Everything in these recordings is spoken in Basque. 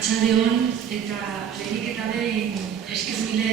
Arratsaldeon eta lehenik eta behin eskizmile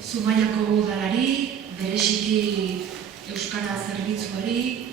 Zumaiako udalari, bereziki Euskara zerbitzuari,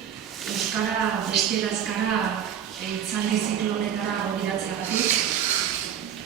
Euskara besterazkara itzaldi ziklo honetara gonbidatzeagatik.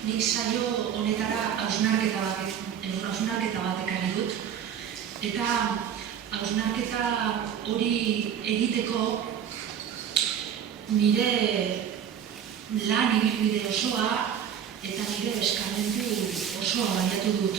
Nik saio honetara hausnarketa bat ekarri dut. Eta hausnarketa hori egiteko nire lan ibilbide osoa eta nire eskarmentu osoa baliatu dut.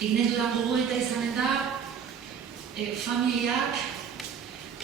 Egin dudan gogoeta izanen da, familiak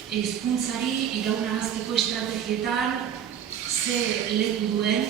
hizkuntzari iraunarazteko estrategietan ze leku duen,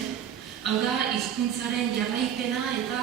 hau da, hizkuntzaren jarraipena eta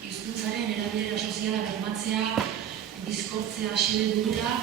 hizkuntzaren erabilera soziala bermatzea, bizkortzea xede duela,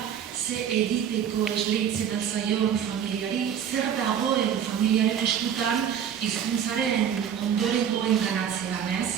ze egiteko esleitzen alzaion familiari, zer dagoen familiaren eskutan hizkuntzaren ondorengoen ganatzean, ez?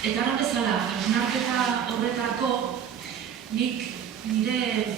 Eta ara bezala, hausnarketa horretako nik nire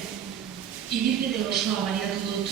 ibilbide osoa baliatu dut.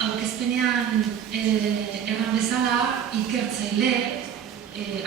Aurkezpenean erran bezala, ikertzaile,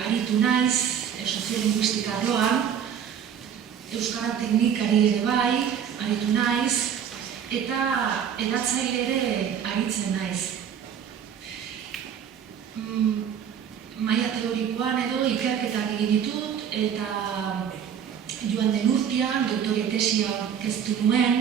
aritu naiz, soziolinguistika arloan, euskara teknikari ere bai, aritu naiz, eta edatzaile ere aritzen naiz. Maila teorikoan edo ikerketak egin ditut, eta joan den urtean doktoria tesia aurkeztu nuen,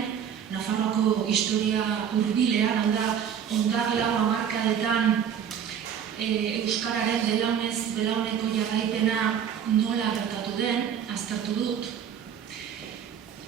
Nafarroako historia hurbilean, hau da, ondarla hamarkadetan euskararen belauneko jarraipena nola gertatu den, aztertu dut.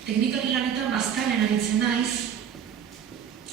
Teknikari lanetan bazkanen aritzen naiz,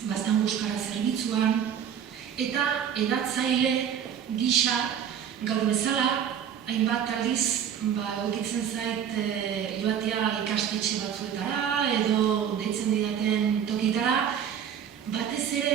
Baztango euskara zerbitzuan, eta edatzaile gisa gaur bezala, hainbat aldiz, egokitzen zait joatea ikastetxe batzuetara edo deitzen didaten tokitara, batez ere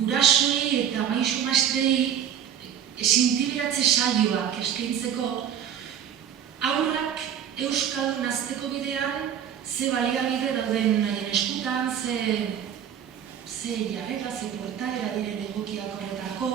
gurasoi eta maisu mastrei sintiliatze saioak eskaintzeko haurrak euskaldun hazteko bidean ze baliabide dauden nahien eskutan, ze jarrera, ze portaera diren egokiak horretarako.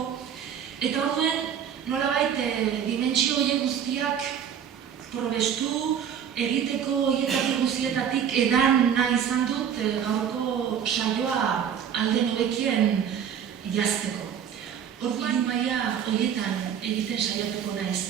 Eta orduen, nolabait dimentsio horiek guztiak probestu, egiteko horietatik guztietatik edan nahi izan dut gaurko saioa alde nobekien jazteko. Orduan maila horietan egiten saiatuko naiz.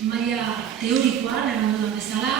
Maila teorikoan, eran dudan bezala,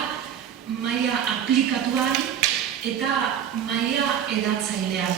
maila aplikatuan eta maila edatzailean.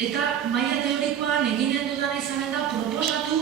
Eta maila teorikoan eginen dudan izanen da proposatu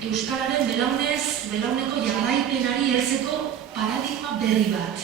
euskararen belauneko jarraipenari heltzeko paradigma berri bat.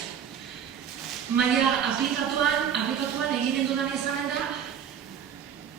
Maila aplikatuan eginen dudan izanen da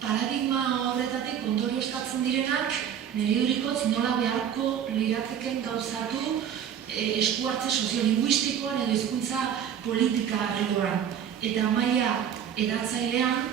paradigma horretatik ondorioztatzen direnak nire urikotz nola beharko lirateken gauzatu eskuartze soziolinguistikoan edo hizkuntza politika arloan. Eta maila edatzailean,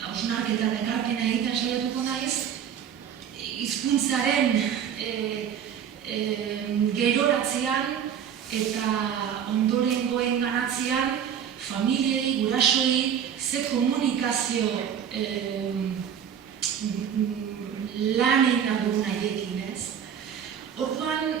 hausnarketa eta ekarpena egiten saiatuko naiz, hizkuntzaren geroratzean eta ondorengoen ganatzean familiei, gurasoi, ze komunikazio lan egin dugun haiekin, ez? Orduan,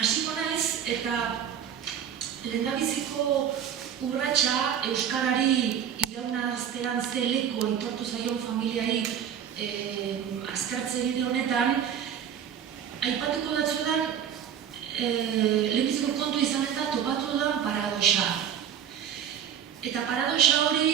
hasiko naiz eta lehendabiziko urratsa euskarari iraunaraztean ze leku aitortu zaion familiari aztertze bide honetan, aipatuko datzuetan lehenbiziko kontu izan eta topatu dudan paradoxa. Eta paradoxa hori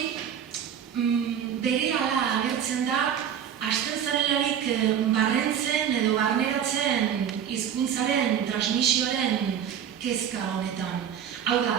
berehala agertzen da hasten zarelarik barrentzen edo barneratzen hizkuntzaren transmisioaren kezka honetan. Hau da,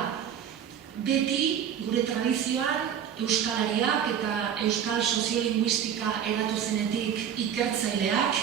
beti gure tradizioan euskalariak eta euskal soziolinguistika eratu zenetik ikertzaileak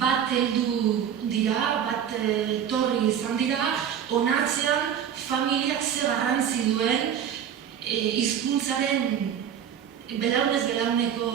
bat heldu dira, bat torri izan dira, onartzean familiak ze garrantzi duen hizkuntzaren belaunez belauneko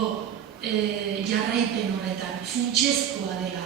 jarraipen horretan, funtsezkoa dela.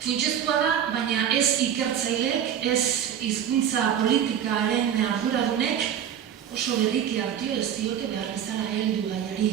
Funtsezkoa da, baina ez ikertzailek, ez hizkuntza politikaren arduradunek oso berriki hartio ez diote behar bezala heldu gaiari.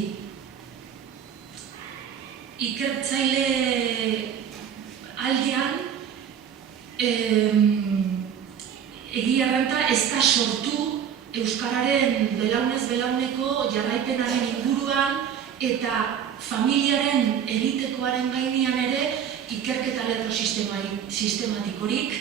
ikertzaile aldean egia erranta ez da sortu euskararen belaunez belauneko jarraipenaren inguruan eta familiaren elitekoaren gainean ere ikerketa sistematikorik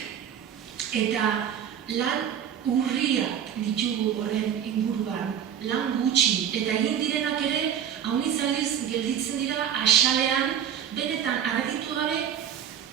eta lan urriak ditugu horren inguruan, lan gutxi eta egin direnak ere haunitz aldiz gelditzen dira axalean benetan argitu gabe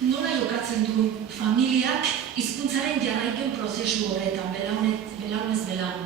nola jokatzen du familiak hizkuntzaren jarraipen prozesu horretan, belaunez belaun.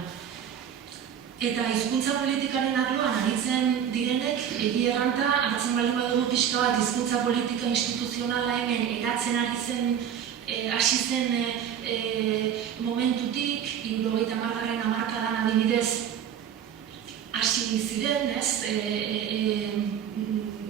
Eta hizkuntza politikaren arloan aritzen direnek egia erranta hartzen baldin badugu pixka bat hizkuntza politika instituzionala hemen eratzen hasi zen momentutik, 70. hamarkadan adibidez hasi ziren,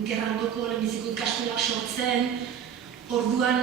gerraldoko lehenbiziko ikastolak sortzen, orduan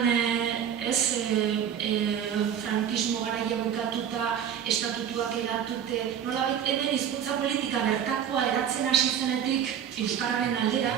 frankismo garaia bukatuta, estatutuak eratute, nolabait hemen hizkuntza politika bertakoa eratzen hasi zenetik euskararen aldera,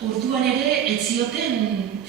orduan ere ez zioten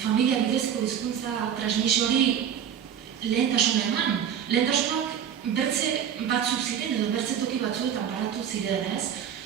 familia bidezko hizkuntza transmisiori lehentasuna eman. Lehentasunak bertze batzuk ziren edo bertze toki batzuetan paratu ziren,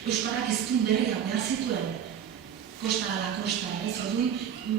euskarak hiztun berriak behar zituen. Kosta ala kosta, orduan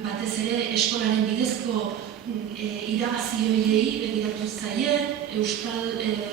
batez ere eskolaren bidezko iragazi horiei begiratu zaien,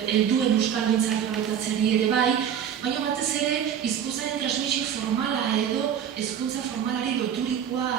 helduen euskalduntza alfabetatzeari ere bai, baina batez ere hizkuntzaren transmisio formala edo hizkuntza formalari loturikoa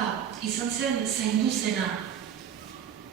izan zen zaindu zena.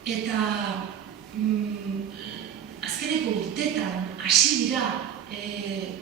Eta azkeneko urtetan hasi dira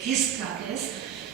kezkak,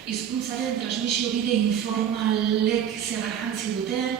hizkuntzaren transmisio bide informalek zer garrantzi duten,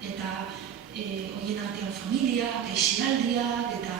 eta horien artean familiak, aisialdiak, eta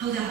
hau da,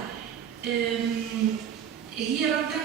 egia erranta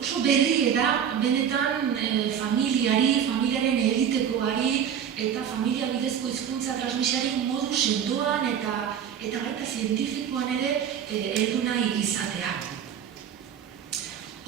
oso berri da benetan familiaren elitekoari eta familia bidezko hizkuntza transmisiari modu sendoan eta baita zientifikoan ere heldu nahi izatea.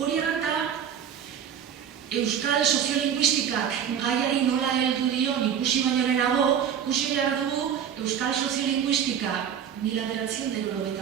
Hori erranta, euskal soziolinguistikak gaiari nola heldu dion ikusi baino lehenago, ikusi behar dugu euskal soziolinguistika 1990.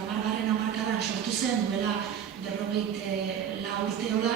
hamarkadan sortu zen duela 54 urte hola,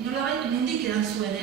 nolabait nondik edan zuen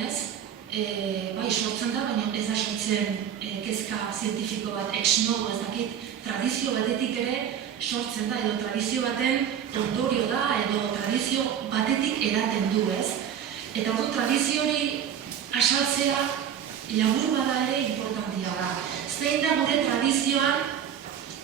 bai sortzen da, baina ez da sortzen kezka zientifiko bat ex novo, ez dakit, tradizio batetik ere sortzen da, edo tradizio baten ondorio da, edo tradizio batetik edaten du, Eta ordu tradizio hori asaltzea labur bada ere importantia da. Zein da gure tradizioan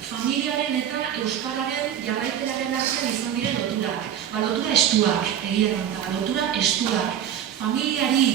familiaren eta euskararen jarraipenaren artean izan diren loturak. Lotura estuak, egia da, lotura estuak. Familiari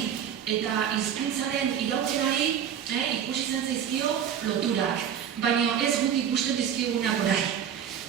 eta hizkuntzaren iraupenari ikusi zen zaizkio loturak. Baina ez guk ikusten dizkigunak orain.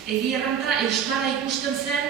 Egia erranta, euskara ikusten zen,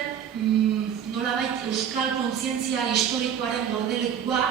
nolabait euskal kontzientzia historikoaren gordelekua,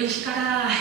euskara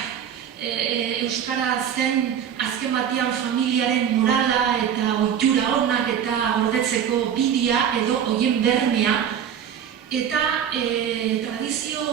zen azken batean familiaren morala eta ohitura onak eta gordetzeko bidea edo horien bermea, eta tradizio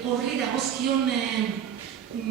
horri dagozkion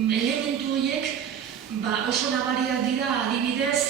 elementu horiek oso nabariak dira adibidez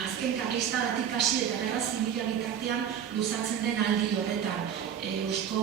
azken karlistadatik hasi eta gerra zibila bitartean luzatzen den aldi horretan. Eusko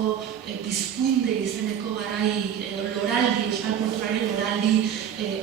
pizkunde izeneko garai loraldi, euskal kulturaren loraldi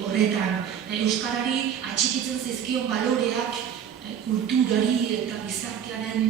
horretan. Euskarari atxikitzen zaizkion baloreak kulturari eta gizartearen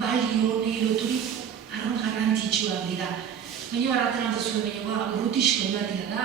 balio honi loturik arron garrantzitsuak dira. Baina barraten aldozue urrutixko batia da,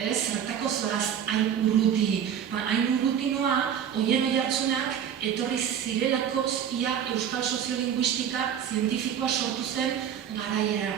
zertako zoraz hain urruti. Hain urrutinoa, horien oihartzunak etorri zirelakoz ia euskal soziolinguistika zientifikoa sortu zen garaiera.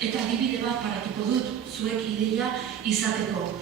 Eta adibide bat paratuko dut zuek ideia izateko.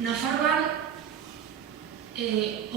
Nafarroan, 20.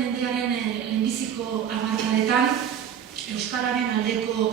mendearen lehenbiziko hamarkadetan euskararen aldeko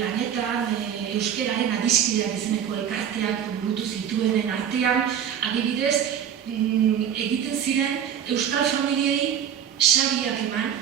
lanetan euskararen adiskideak izeneko elkarteak burutu zituenen artean, adibidez, egiten ziren euskal familiei sariak eman,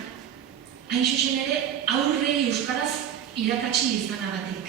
hain zuzen ere aurrei euskaraz irakatsi izanagatik.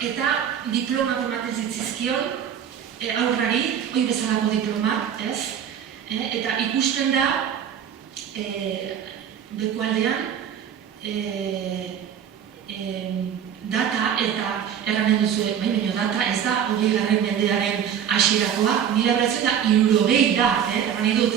Eta diplomak ematen zitzizkion, aurrari, hoi bezalako diplomak, ez? Eta ikusten da, bekualdean, data eta erranen duzu, baina data ez da 20. mendearen hasierakoa, 1960 da, erranen dut,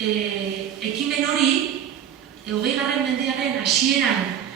ekimen hori 20. mendearen hasieran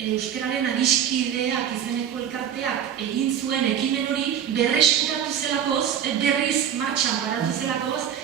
euskararen adiskideak izeneko elkarteak egin zuen ekimen hori berreskuratu zelakoz, berriz martxan paratu zelakoz,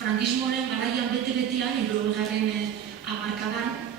frankismoaren garaian bete-betean, 20. hamarkadan,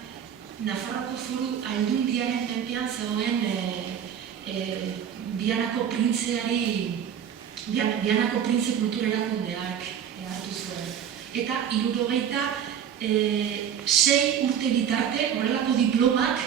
Nafarroko Foru Aldundiaren menpean zegoen Bianako printze kultura erakundeak hartu zuen. Eta 76 urte bitarte horrelako diplomak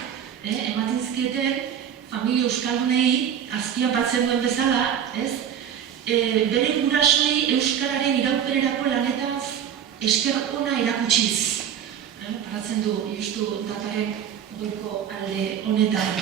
ematen zizkieten familia euskaldunei azpian batzen duen bezala, bere gurasoi euskararen iraupenerako lanetaz esker ona erakutsiz. Paratzen du, justu dataren goiko alde honetan.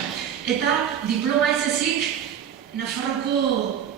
Eta diploma ez ezik, Nafarroko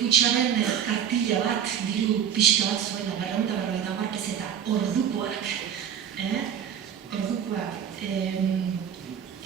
kutxaren kartilla bat, diru pixka bat zuela, 250 peseta, ordukoak. Ordukoak.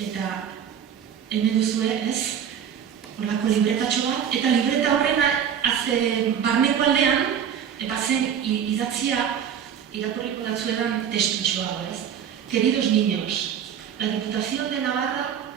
Eta hemen duzue, ez? Horlako libretatxo bat. Eta libreta horren barneko aldean, bazen idatzia, irakurriko datzuedan testutxoa, ¿ves? Queridos niños, la Diputación de Navarra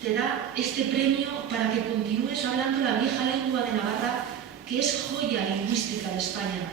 te da este premio para que continúes hablando la vieja lengua de Navarra, que es joya lingüística de España,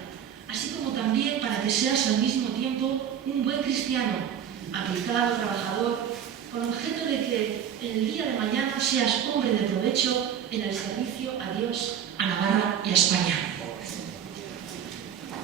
así como también para que seas al mismo tiempo un buen cristiano, aplicado, trabajador, con objeto de que el día de mañana seas hombre de provecho en el servicio a Dios, a Navarra y a España.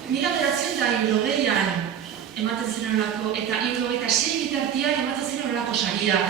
1980an ematen zen horrelako, eta 1996 bitartian ematen zen horrelako saria.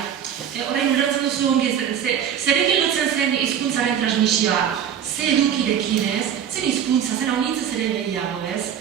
Orain ulertzen duzu ongi, zerekin lotzen zen hizkuntzaren transmisioa? Ze edukirekin, ez? Zen hizkuntza, zen hau nintzen ere gehiago, ez?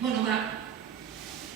Bueno,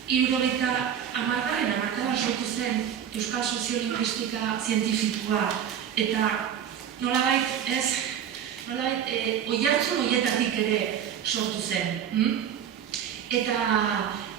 1970 hamarkadan sortu zen Euskal Soziolinguistika zientifikoa, eta nolabait, ez? Nolabait, oihartzun horietatik ere sortu zen. Eta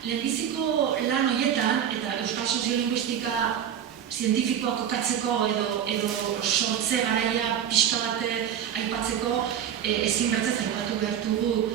lehenbiziko lan horietan, eta Euskal Soziolinguistika zientifikoa kokatzeko edo sortze garaia pixka bat aipatzeko, ezin bertzez aipatu behartugu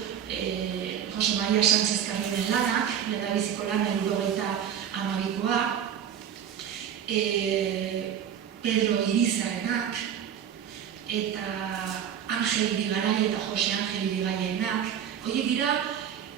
Jose Maria Sánchez Carrioren lanak, lehendabiziko lan 1992koa, Pedro Irizarenak, eta Angel Irigaray eta Jose Angel Irigayenak, horiek dira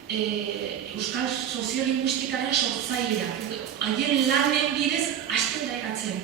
Euskal Soziolinguistikaren sortzaileak. Haien lanen bidez hasten da eratzen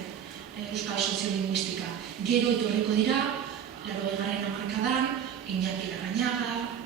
Euskal Soziolinguistika. Gero etorriko dira, 80. hamarkadan, Iñaki Larrañaga,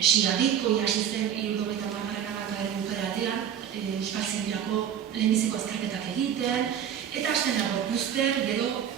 Xiadiko hasi zen 70. hamarkadaren bukaeratean, Euskal Zientirako lehenbiziko azterketak egiten, eta hasten da gorpuzten, gero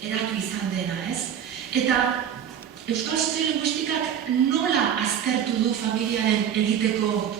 eratu izan dena, ez? Eta Euskal Soziolinguistikak nola aztertu du familiaren egiteko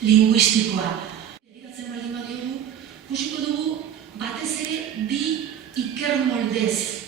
linguistikoa? Egitatzen baldin badiogu, kusiko dugu batez ere bi ikermoldez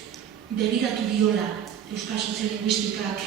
begiratu diola Euskal Soziolinguistikak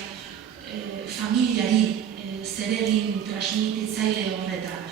familiari zeregin transmititzaile horretan.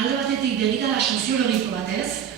Alde batetik begirada soziologiko batez,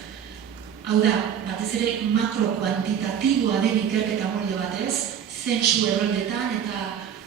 hau da, batez ere makrokuantitatiboa den ikerketa molde batez, zensu erroldetan eta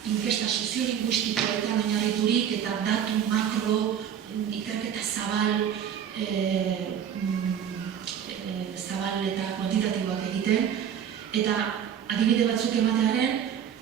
inkesta soziolinguistikoetan oinarriturik eta datu makro ikerketa zabal eta kuantitatiboak egiten, eta adibide batzuk ematearen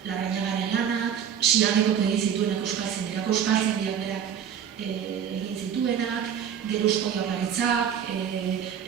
Larrañagaren lanak, Xiadikok egin zituenak Euskal Ziendiak berak egin zituenak, gero Eusko Jaurlaritzak,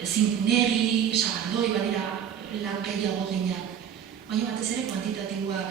Zintunegi, Sagardoi, badira lan gehiago ginak. Baina batez ere kuantitatiboak.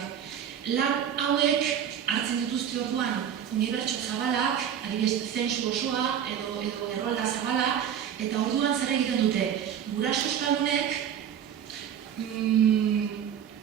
Lan hauek hartzen dituzte orduan unibertso zabalak, adibidez zensu osoa edo errolda zabala, eta orduan zer egiten dute. Guraso euskaldunek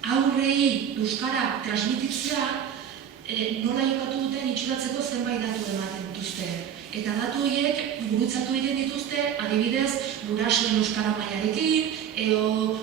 aurrei euskara transmititzea nola jokatu duten itxuratzeko zenbait datu ematen dituzte. Eta datu horiek gurutzatu egiten dituzte, adibidez, gurasoen euskara mailarekin, edo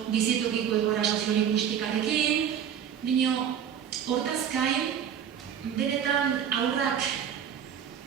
bizitokiko egoera soziolinguistikarekin, bino, hortaz gain, benetan aurrak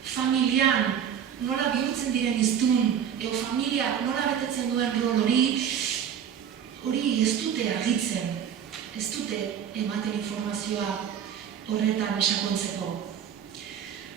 familian nola bihurtzen diren hiztun, edo familiak nola betetzen duen rol hori ez dute argitzen, ez dute ematen informazioa horretan sakontzeko.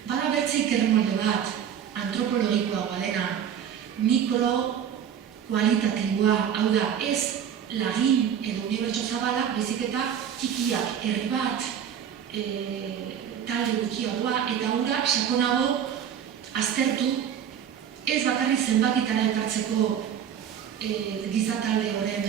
Bada bertze ikermolde bat, antropologikoa badena, mikro-kualitatiboa, hau da, ez lagin edo unibertso zabalak, baizik eta txikiak, herri bat, talde gutxiagoa, eta hura sakonago aztertu, ez bakarrik zenbakitara ekartzeko gizatalde horren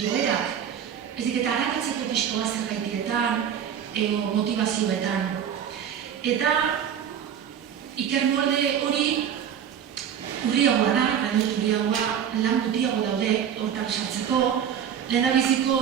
joerak, ezik eta harakatzeko pixkoa zergaitietan, edo motivazioetan. Eta ikermolde hori urriagoa da, lan gutiago daude hortan sartzeko. Lehendabiziko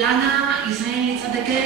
lana izan litzateke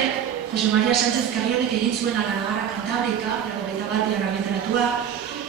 Jose Maria Sánchez Carrionek egin zuen La Navarra Cantábrica, 1981 argitaratua,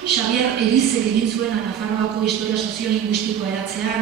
Xavier Erizek egin zuen Nafarroako historia soziolinguistikoa eratzean,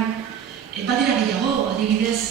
badira gehiago, adibidez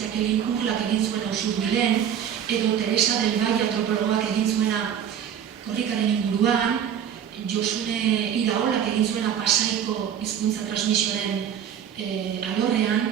Jacqueline Kuklak egin zuen Usurbilen, edo Teresa del Valle antropologoak egin zuena korrikaren inguruan, Josune Iraolak egin zuena Pasaiko hizkuntza transmisioaren alorrean,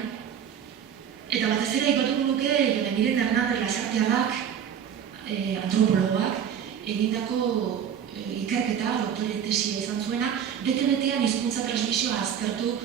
eta batez ere aipatuko nuke Jon Miren Hernández Lasartearrak, antropologoak, egindako ikerketa, doktore tesia izan zuena, bete-betean hizkuntza transmisioa aztertu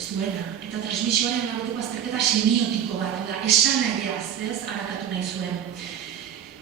zuena. Eta transmisioaren labeteko azterketa semiotiko bat, da, esanahiaz, harakatu nahi zuen.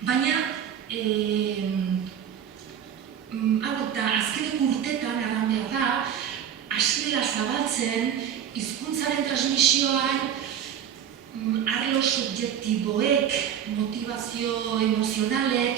Baina, eta azkeneko urtetan erran behar da, hasi dela zabaltzen hizkuntzaren transmisioan arlo subjektiboek, motivazio emozionalek,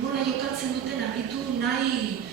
nola jokatzen duten argitu nahi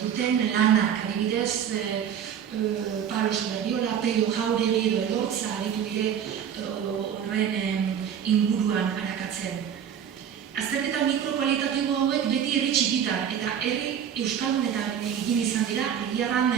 duten lanak, adibidez, Pablo Soberriola, Pello Jauregi edo Elortza aritu dire horren inguruan arakatzen. Azterketa mikrokualitatibo hauek beti herri txikitan, eta herri euskaldunetan egin izan dira, egiaran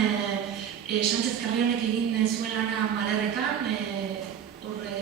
Sánchez Carrionek egin zuen lana Malerrekan,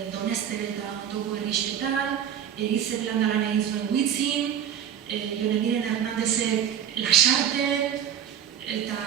Donester eta ondoko herrixetan, Erizek landaran egin zuen Huitzin, Jon Miren Hernándezek Lasarten, eta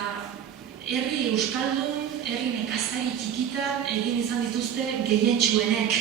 herri euskaldun, herri nekazari txikitan egin izan dituzte gehientsuenek.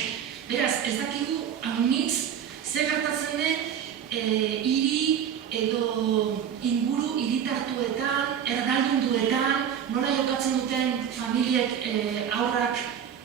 Beraz, ez dakigu haunitz zer gertatzen den hiri edo inguru hiritartuetan, erdaldunduetan, nola jokatzen duten familiek aurrak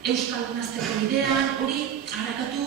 euskaldunazteko bidean, hori harakatu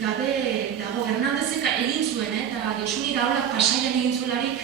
gabe dago. Hernandezek egin zuen, eta Josune Iraolak Pasaian egin zuelarik,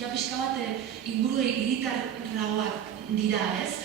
ja pixka bat inguru hiritarragoak dira, ez?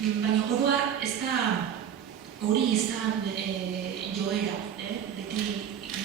Baina oroar ez da hori izan joera, beti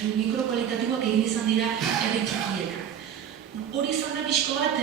mikrokualitatiboak egin izan dira herri txikietan. Hori izan da pixko bat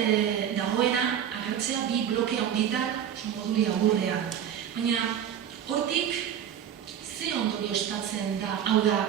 dagoena agertzea bi bloke handitan moduli agurrean. Baina hortik ze ondorio estatzen da, hau da,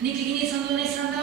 nik egin izan duena izan da,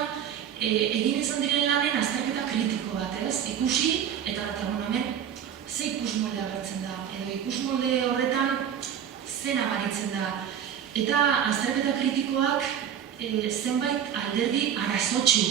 egin izan diren lanen azterketa kritiko bat, ez? Ikusi, eta hemen ze ikusmolde agertzen da, edo ikusmolde horretan ze nabaritzen da. Eta azterketa kritikoak zenbait alderdi arazotxu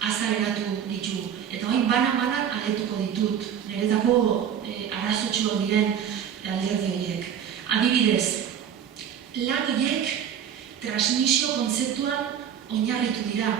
azaleratu ditu. Eta hain banan-banan aletuko ditut, niretako arazotxuak diren alderdi horiek. Adibidez, lan horiek transmisio kontzeptuan oinarritu dira.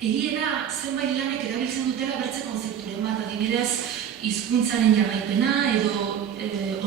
Egiena zenbait lanek erabiltzen dutela bertze kontzepturen bat, adibidez, hizkuntzaren jarraipena, edo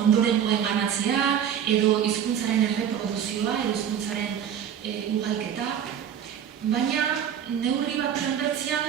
ondorengoen banatzea, edo hizkuntzaren erreproduzioa, edo hizkuntzaren ugalketa. Baina, neurri bat bertzean,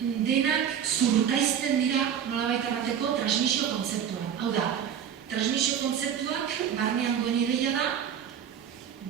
denak zurkaizten dira nolabait errateko transmisio kontzeptuan. Hau da, transmisio kontzeptuak barnean duen ideia da,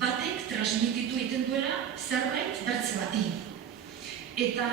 batek transmititu egiten duela zerbait bertze bati. Eta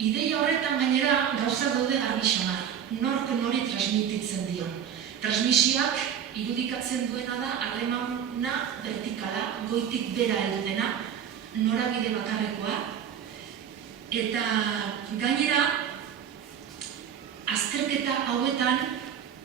ideia horretan gainera gauza daude garbi samar, nork nori transmititzen dion. Transmisioak irudikatzen duena da harremana vertikala, goitik bera heldu dena, norabide bakarrekoa. Eta gainera azterketa hauetan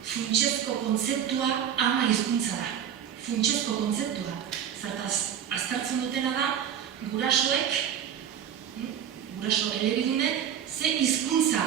funtsezko kontzeptua ama hizkuntza da. Funtsezko kontzeptua. Zertaz, aztertzen dutena da, gurasoek, guraso elebidunek, ze hizkuntza,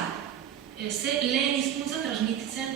ze lehen hizkuntza transmititzen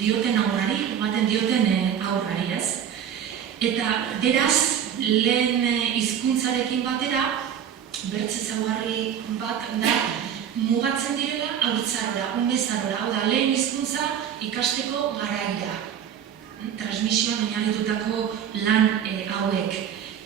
dioten aurrari, ematen dioten aurrari, ez? Eta beraz, lehen hizkuntzarekin batera, bertze ezaugarri bat da, mugatzen direla haurtzarora, umezarora, hau da, lehen hizkuntza ikasteko garaira, transmisioan oinarritutako lan hauek.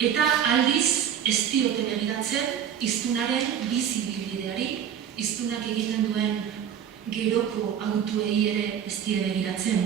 Eta aldiz, ez diote begiratzen hiztunaren bizi-ibilbideari, hiztunak egiten duen geroko hautuei ere ez die begiratzen.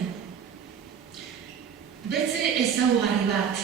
Bertze ezaugarri bat,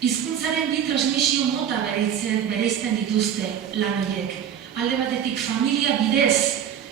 hizkuntzaren bi transmisio mota bereizten dituzte lan horiek. Alde batetik familia bidez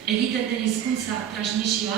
egiten den hizkuntza transmisio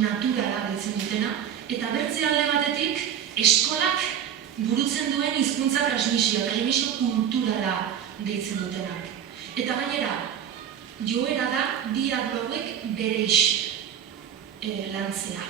naturala deitzen dutena, eta bertze alde batetik eskolak burutzen duen hizkuntza transmisio kulturala deitzen dutenak. Eta gainera, joera da bi arlo hauek bereix lantzea.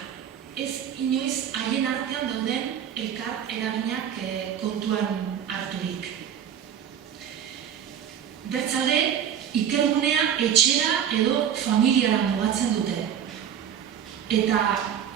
Ez inoiz haien artean dauden elkar eraginak kontuan harturik. Bertzalde, ikergunea etxera edo familiara mugatzen dute. Eta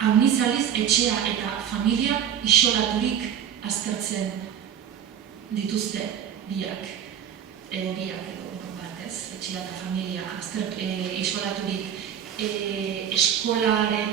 amnizaliz etxea eta familia isolaturik aztertzen dituzte biak. Biak edo bat ez, etxea eta familia isolaturik eskolaren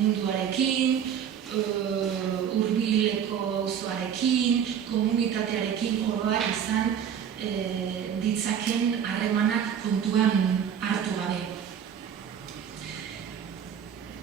munduarekin, hurbileko auzoarekin, komunitatearekin oroak izan ditzaken harremanak kontuan hartu gabe.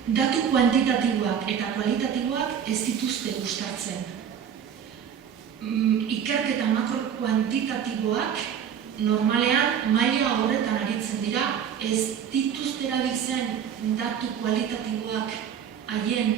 Datu kuantitatiboak eta kualitatiboak ez dituzte uztartzen. Ikerketa makrokuantitatiboak normalean maila horretan aritzen dira, ez dituzte erabiltzen datu kualitatiboak haien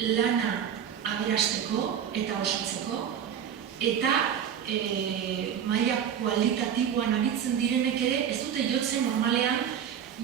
lana aberasteko eta osatzeko, eta maila kualitatiboan aritzen direnek ere ez dute jotzen normalean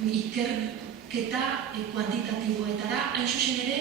ikerketa kuantitatiboetara, hain zuzen ere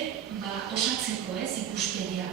osatzeko ikuspegia.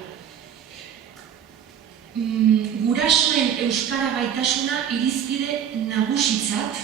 Gurasoen euskara gaitasuna irizpide nagusitzat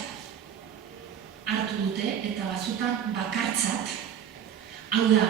hartu dute eta batzutan bakartzat. Hau da,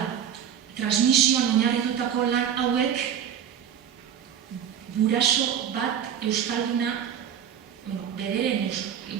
transmisioan oinarritutako lan hauek guraso bat euskalduna, bederen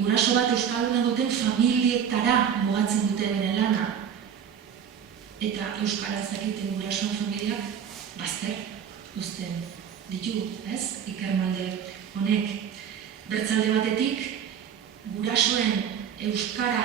guraso bat euskalduna duten familietara mugatzen dute bere lana. Eta euskara ezakiten gurasoen familiak bazter uzten ditu, ez? Ikermalde honek. Bertzalde batetik, gurasoen euskara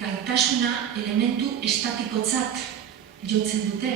gaitasuna elementu estatikotzat jotzen dute,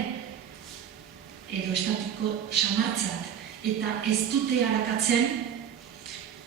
edo estatiko samartzat, eta ez dute harakatzen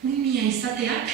unia izateak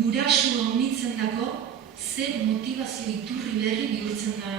guraso honitzen dako zer motivazio iturri berri bihurtzen da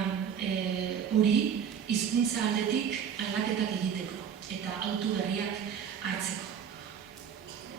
hori hizkuntza aldetik aldaketak egiteko eta autu berriak hartzeko.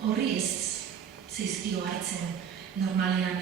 Horri ez zaizkio hartzen normalean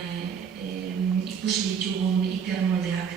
ikusi ditugun ikermoldeak.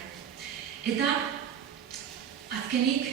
Eta azkenik,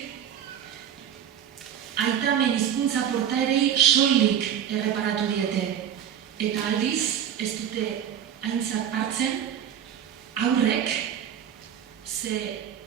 aitamen hizkuntza portaerei soilik erreparatu diete. Eta aldiz, ez dute aintzat hartzen, aurrek, ze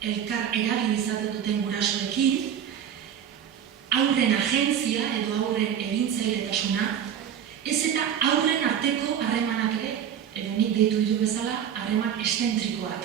elkar eragin izaten duten gurasoekin, aurren agentzia edo aurren egintzailetasuna, ez eta aurren arteko harremanak ere, edo nik deitu ditu bezala, harreman estentrikoak.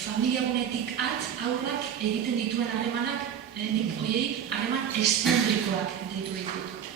Familia gunetik aurrak egiten dituen harremanak, nik horiei harreman estentrikoak deitu ditut.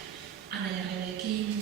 Anaiarrebeekin,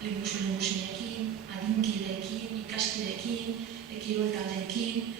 lingusinekin, adinkideekin, ikaskideekin, kiroltaldeekin,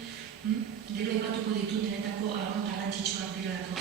gero aipatuko ditut denetako arro garrantzitsuak direlako.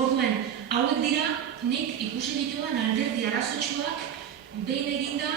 Orduan, hauek dira nik ikusi ditudan alderdi arazotsuak behin eginda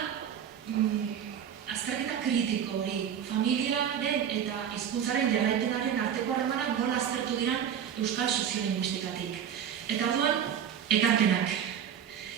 azterketa kritiko hori, familiaren eta hizkuntzaren jarraipenaren arteko harremanak nola aztertu diran euskal soziolinguistikatik. Eta orduan, ekarpenak.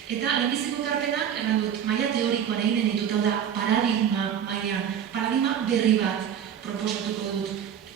Eta lehenbiziko ekarpenak, erran dut, maila teorikoan egiten ditut, hau da, paradigma mailan, paradigma berri bat proposatuko dut.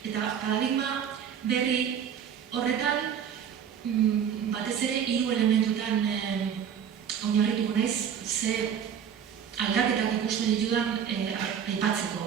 Eta paradigma berri horretan, batez ere, 3 elementutan oinarrituko naiz, ze aldaketak ikusten ditudan aipatzeko.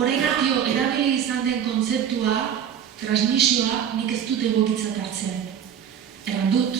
Orain arte erabili izan den kontzeptua, transmisioa, nik ez dut egokitzat hartzen. Erran dut,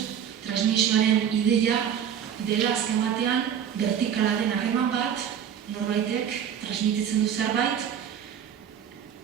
transmisioaren ideia dela azken batean vertikala den harreman bat, norbaitek transmititzen du zerbait,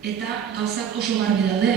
eta gauzak oso garbi daude.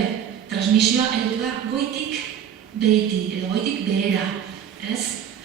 Transmisioa heldu da goitik behiti, edo goitik behera.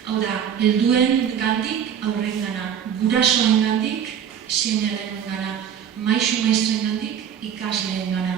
Hau da, helduen gandik aurrengana, gurasoen gandik semearen gana, maisu maistren gandik ikasleen gana.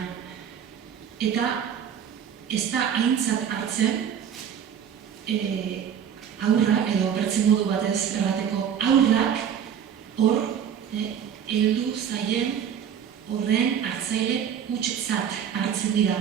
Eta ez da aintzat hartzen aurrak, edo bertzen modu batez errateko, aurrak hor heldu zaien horren hartzaile hutsutzat hartzen dira.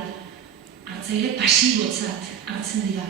Hartzaile pasibotzat hartzen dira.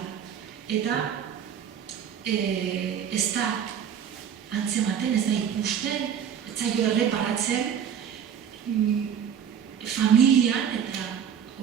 Eta ez da antzematen, ez da ikusten, ez zaio erreparatzen familian eta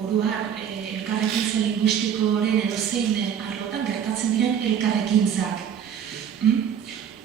oroar elkarrekintza linguistikoren edo zein arlotan gertatzen diren elkarrekintzak.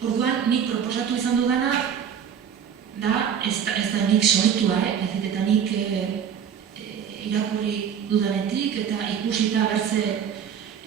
Orduan, nik proposatu izan dudana, ez da nik sortua, eta nik irakurri dudanetik eta ikusita bertze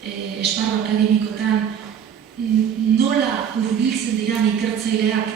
esparru akademikotan nola hurbiltzen diran ikertzaileak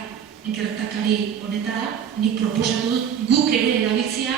gertakari honetara, nik proposatu dut guk ere erabiltzea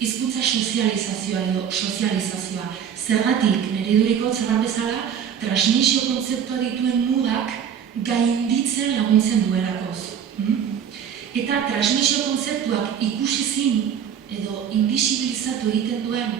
hizkuntza sozializazioa edo sozializazioa. Zergatik, nire iduriko zerran bezala, transmisio kontzeptua dituen mugak gainditzen laguntzen duelakoz. Eta transmisio kontzeptuak ikusizin edo invisibilizatu egiten duen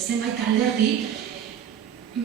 zenbait alderdi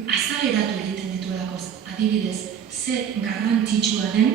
azaleratu egiten dituelakoz. Adibidez, ze garrantzitsua den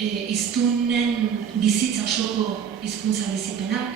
hiztunen bizitza osoko hizkuntza bizipenak,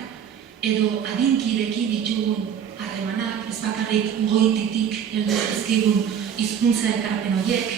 edo adinkidekin ditugun harremanak, ez bakarrik goititik heldu ezkigun hizkuntza ekarpen horiek.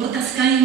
Hortaz gain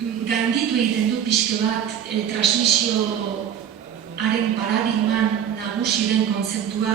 gainditu egiten du pixke bat transmisioaren paradigman nagusi den kontzeptua,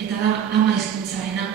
eta da ama hizkuntzarena.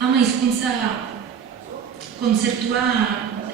Ama hizkuntza kontzeptua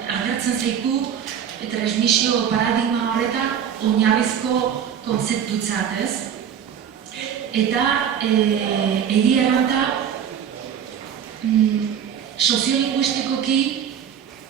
agertzen zaiku transmisio paradigma horretan oinarrizko kontzeptutzat, ez? Eta egia erranta soziolinguistikoki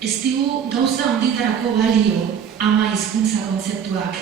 ez digu gauza honditarako balio ama hizkuntza kontzeptuak.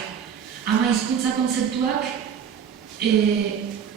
Ama hizkuntza kontzeptuak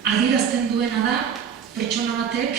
adierazten duena da pertsona batek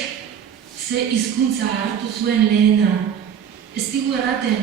ze hizkuntza hartu zuen lehena. Ez digu erraten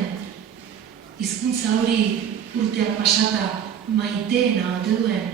hizkuntza hori urteak pasata maiteena ote duen,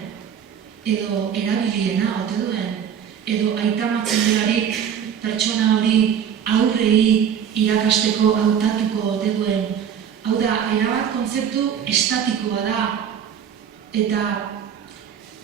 edo erabiliena ote duen, edo aitamatzen delarik pertsona hori aurrei irakasteko hautatuko ote duen. Hau da, erabat kontzeptu estatikoa da, eta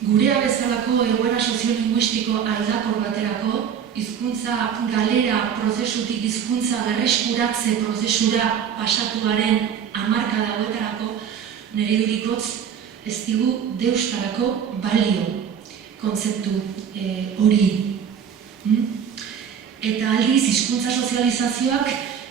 gurea bezalako egoera soziolinguistiko aldakor baterako, hizkuntza galera prozesutik hizkuntza berreskuratze prozesura pasatuaren hamarkada hauetarako, nire idurikotz ez digu deustarako balio kontzeptu hori. Eta aldiz, hizkuntza sozializazioak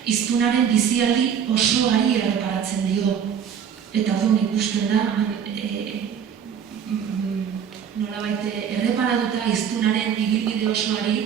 hiztunaren bizialdi osoari erreparatzen dio. Eta hori ikusten da, nolabait erreparatuta hiztunaren ibilbide osoari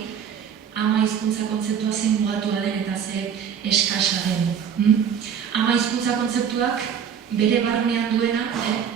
ama hizkuntza kontzeptua zein mugatua den eta ze eskasa den. Ama hizkuntza kontzeptuak bere barnean duena,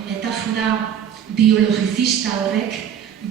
metafora biologizista horrek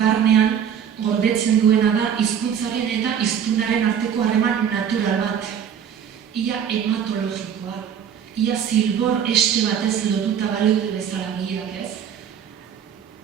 barnean gordetzen duena da hizkuntzaren eta hiztunaren arteko harreman natural bat. Ia hematologikoa, ia zilbor este batez lotuta baleude bezala biak, ez?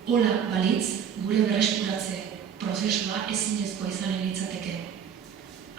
Hola balitz, gure berreskuratze prozesua ezinezkoa izan litzateke.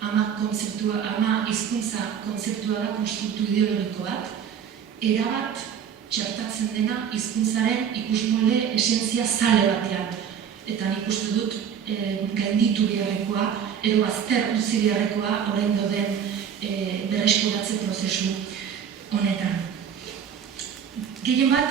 Ama hizkuntza kontzeptua da konstruktu ideologiko bat, erabat txertatzen dena hizkuntzaren ikusmolde esentzia zale batean. Eta nik uste dut gainditu beharrekoa edo bazter utzi beharrekoa orain dauden berreskuratze prozesu honetan. Gehien bat,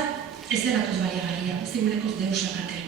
ez deratuz baliagarria, ez digulekoz deusakate.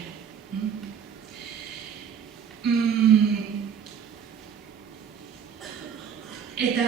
Eta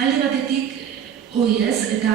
alde batetik, hori ez, eta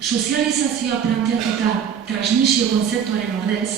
sozializazioa planteatuta transmisio kontzeptuaren ordez,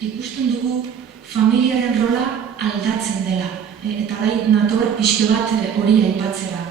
ikusten dugu familiaren rola aldatzen dela. Eta bai nator pixke bat hori aipatzera.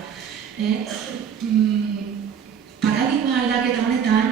Paradigma aldaketa honetan,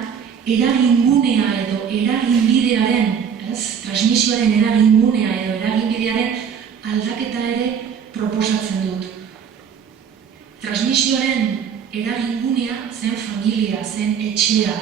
eragingunea edo eraginbidearen, transmisioaren eragingunea edo eraginbidearen aldaketa ere proposatzen dut. Transmisioaren eragingunea zen familia, zen etxea.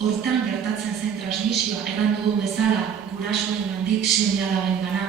Hortan gertatzen zen transmisioa, egan dugun bezala, gurasoen gandik seme-alaben gana.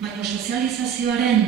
Baina sozializazioaren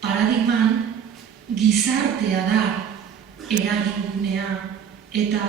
paradigman gizartea da eragingunea. Eta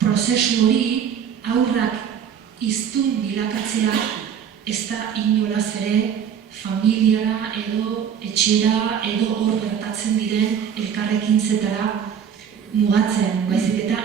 prozesu hori haurrak hiztun bilakatzea ez da inolaz ere familiara edo etxera edo hor gertatzen diren elkarrekintzetara mugatzen. Baizik eta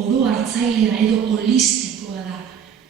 oro hartzailea edo holistikoa da.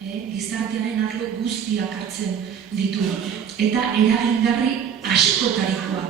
Gizartearen arlo guztiak hartzen ditu. Eta eragingarri askotarikoa.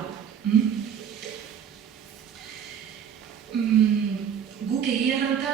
Guk egia erranta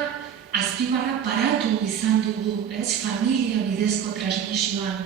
azpimarra paratu izan dugu, familia bidezko transmisioan.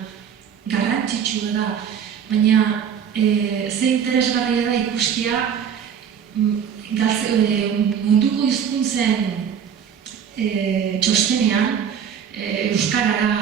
Garrantzitsua da, baina ze interesgarria da ikustia munduko hizkuntzen txostenean Euskarara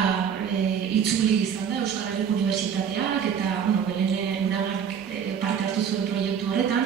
itzuli izan da, Euskal Herriko Unibertsitateak eta Belén Uranak parte hartu zuen proiektu horretan.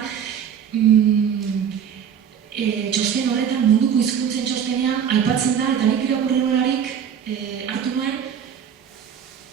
Txosten horretan, munduko hizkuntzen txostenean aipatzen da, eta nik irakurri nolarik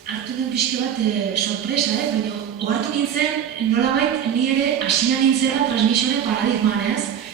hartu den pixke bat sorpresa, baina ohartu nintzen nolabait ni ere hasia nintzera transmisioaren paradigman,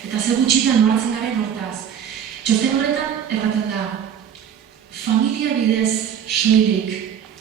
eta ze gutxitan nolatzen garen hortaz. Txosten horretan erraten da, familia bidez soilik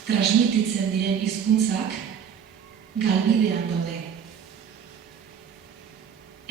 transmititzen diren hizkuntzak galbidean daude.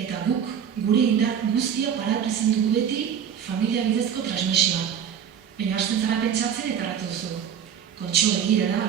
Eta guk, gure indar guztia paratu izan dugu beti familia bidezko transmisioa. Baina hasten zara pentsatzen eta erratu duzu. Kontxo egira da.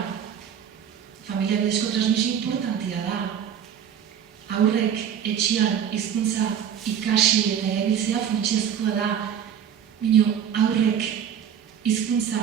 Familia bidezko transmisio importantia da. Haurrek etxean hizkuntza ikasi eta erabiltzea funtsezkoa da. Baina haurrek hizkuntza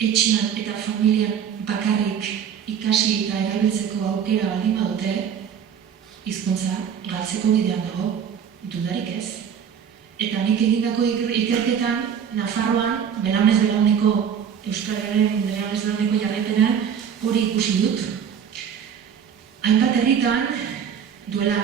etxean eta familian bakarrik ikasi eta erabiltzeko aukera baldin badute, hizkuntza galtzeko bidean dago, dudarik ez. Eta nik egindako ikerketan, Nafarroan, belaunez belauneko Euskararen belaunez belauneko jarraipenan hori ikusi dut. Hainbat herritan, duela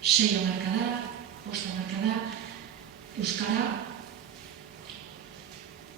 6 hamarkada, 5 hamarkada, Euskara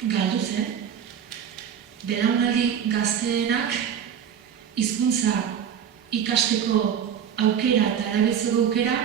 galdu zen. Belaunaldi gazteenak hizkuntza ikasteko aukera eta erabiltzeko aukera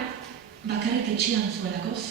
bakarrik etxean zuelakoz.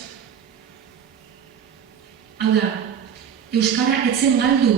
Hau da, Euskara etzen galdu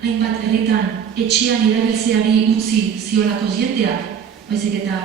hainbat herritan etxean erabiltzeari utzi ziolakoz jendeak, baizik eta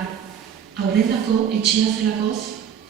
aurretako etxea zelakoz,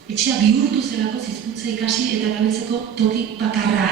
etxea bihurtu zelakoz hizkuntza ikasi eta erabiltzeko toki bakarra.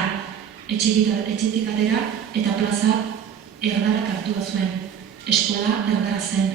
Etxetik atera eta plaza erdarak hartua zuen. Eskola erdara zen.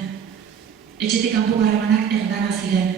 Etxetik kanpo harremanak erdara ziren.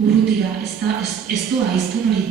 Urrutira, ez doa hiztun hori.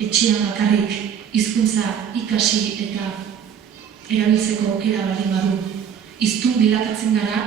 Etxean bakarrik hizkuntza ikasi eta erabiltzeko aukera baldin badu. Hiztun bilakatzen gara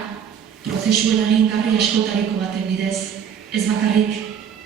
prozesu eragingarri askotariko baten bidez. Ez bakarrik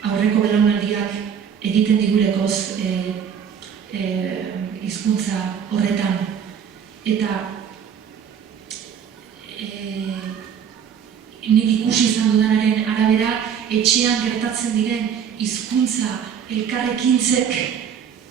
aurreko belaunaldiak egiten digulekoz hizkuntza horretan. Eta nik ikusi izan dudanaren arabera, etxean gertatzen diren hizkuntza elkarrekintzek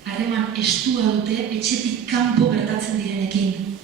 harreman estua dute etxetik kanpo gertatzen direnekin.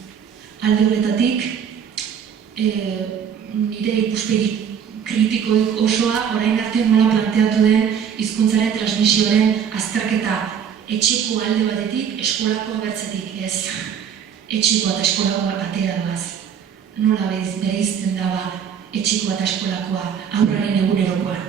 Alde horretatik, nire ikuspegi kritikoik osoa orain arte nola planteatu den hizkuntzaren transmisioaren azterketa etxeko alde batetik, eskolako abertzetik ez. Etxeko eta eskolako batera doaz. nola bereizten daba etxikoa eta eskolakoa, haurraren egunerokoan.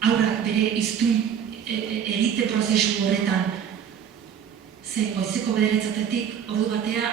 Haurrak bere hiztun egite prozesu horretan, ze goizeko bederatzatetik ordu batea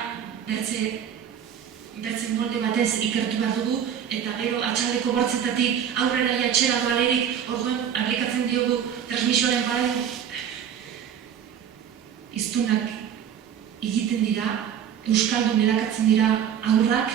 bertze molde batez ikertu behar dugu, eta gero atxaldeko bortzetatik aurrera jatxera doalerik, orduan aplikatzen diogu transmisioaren paradigma. Hiztunak egiten dira, euskaldun elakatzen dira aurrak,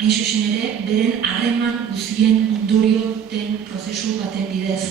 hain zuzen ere, beren harreman guztien ondorio den prozesu baten bidez.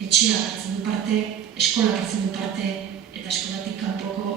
Etxeak hartzen du parte, eskolak hartzen du parte, eta eskolatik kanpoko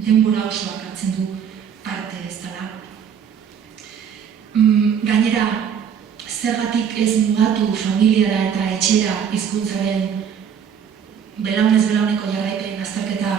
denbora osoak hartzen du parte ez dela. Gainera, zergatik ez mugatu familiara eta etxera hizkuntzaren belaunez belauneko jarraipen azterketa,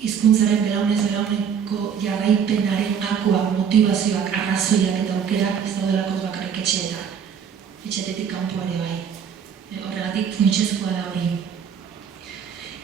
hizkuntzaren belaunez belauneko jarraipenaren gakoak, motivazioak, arrazoiak eta aukerak ez daudelako bakarrik etxeetan. Etxetetik kanpo ere bai. Horregatik funtsezkoa da hori.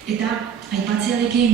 Eta aipatzearekin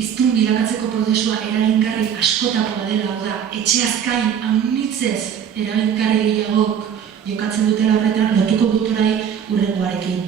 hiztun bilakatzeko prozesua eragingarri askotakoa dela, da etxeaz gain haunitzez eragingarri gehiagok jokatzen dutela horretan lotuko dut orai hurrengoarekin.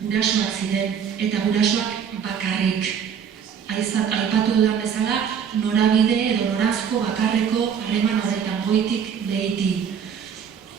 Gurasoak ziren eta gurasoak bakarrik. Aipatu dudan bezala, norabide edo norazko bakarreko harreman horretan goitik behiti.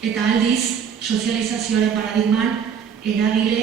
Eta aldiz, sozializazioaren paradigman eragile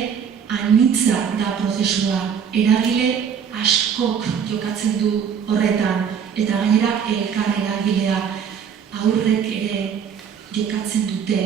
anitza da prozesua. Eragile askok jokatzen du horretan, eta gainera elkar eragilea aurrek ere jokatzen dute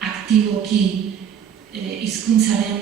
aktiboki hizkuntzaren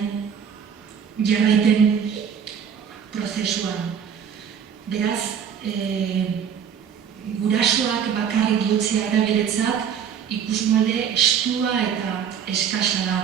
jarraipen prozesuan. Beraz, gurasoak bakarrik jotzea eragiletzat ikusmolde estua eta eskasa da.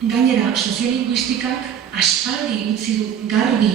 Gainera, soziolinguistikak aspaldi utzi du garbi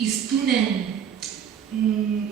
hiztunen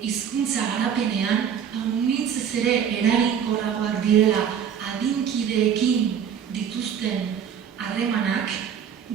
hizkuntza garapenean haunitzez ere eraginkorragoak direla adinkideekin dituzten harremanak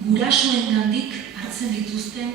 gurasoengandik hartzen dituzten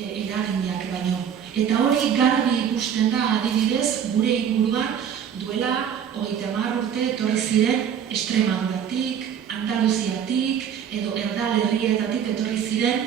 eraginak baino. Eta hori garbi ikusten da adibidez gure inguruan duela 30 urte etorri ziren Extremaduratik, Andaluziatik edo Erdal herrietatik etorri ziren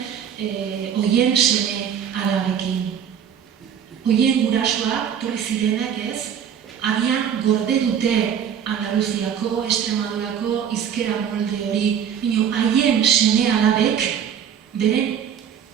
hoien seme alabekin. Hoien gurasoak etorri zirenak ez, agian gorde dute Andaluziako, Extremadurako hizkera molde hori. Haien seme alabek beren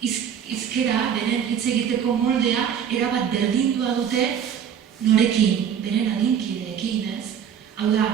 hizkera, beren hitz egiteko moldea erabat berdindua dute norekin, beren adinkideekin, ez? Hau da,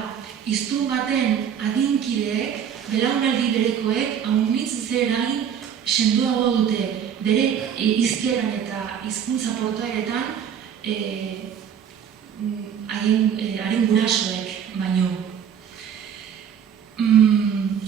hiztun baten adinkideek, belaunaldi berekoek, haunitzez eragin sendoago dute bere hizkeran eta hizkuntza portaeretan haren gurasoek baino.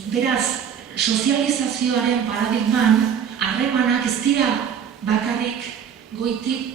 Beraz, sozializazioaren paradigman harremanak ez dira bakarrik goitik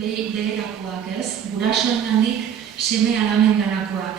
beherakoak, ez? Gurasoengandik seme alamenganakoak.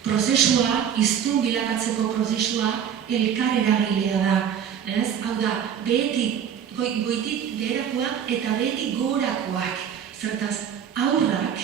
Prozesua, hiztun bilakatzeko prozesua elkar eragilea da, ez? Hau da, goitik beherakoak eta behetik gorakoak. Zertaz, aurrak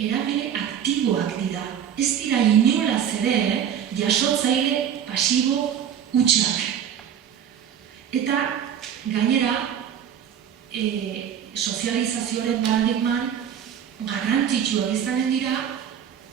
eragile aktiboak dira. Ez dira inolaz ere jasotzaile pasibo hutsak. Eta gainera, sozializazioaren paradigman garrantzitsuak izanen dira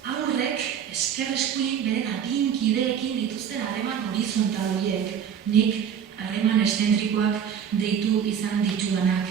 aurrek esker-eskuin beren adinkideekin dituzten harreman horizontal horiek, nik harreman eszentrikoak deitu izan ditudanak.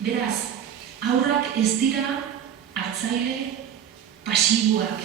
Beraz, aurrak ez dira hartzaile pasiboak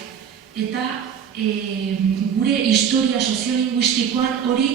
eta gure historia soziolinguistikoan hori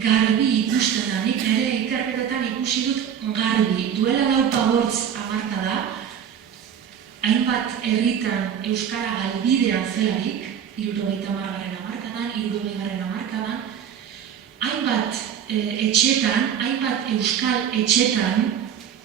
garbi ikusten da, nik ere ikerketetan ikusi dut garbi. Duela 4 hamarkada, hainbat herritan euskara galbidean zelarik, 70. hamarkadan, 60. hamarkadan, hainbat etxetan, hainbat euskal etxetan,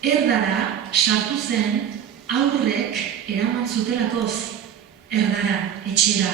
erdara sartu zen aurrek eraman zutelakoz erdara, etxera.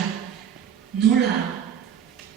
Nola?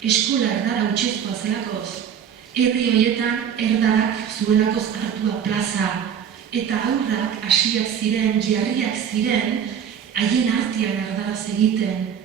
Eskola erdara utxezkoa zelakoz. herri horietan erdarak zuelako hartua plaza, eta aurrak hasiak ziren, jarriak ziren, haien artean erdaraz egiten,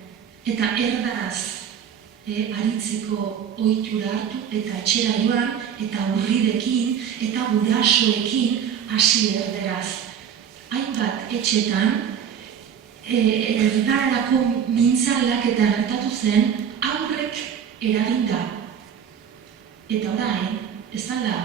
eta erdaraz aritzeko ohitura hartu, eta etxera joan, eta urridekin, eta gurasoekin hasi erderaz. Hainbat etxetan, erdararako mintzalak eta gertatu zen, aurrek eraginda. Eta orain, ez dala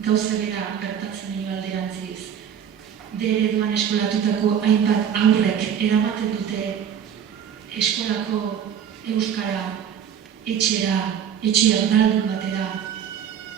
gauza bera gertatzen nio alderantziz. D-ereduan eskolatutako hainbat aurrek eramaten dute eskolako euskara etxera, etxe erdaldun batera.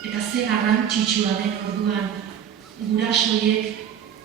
Eta ze garrantzitsua den orduan gurasoiek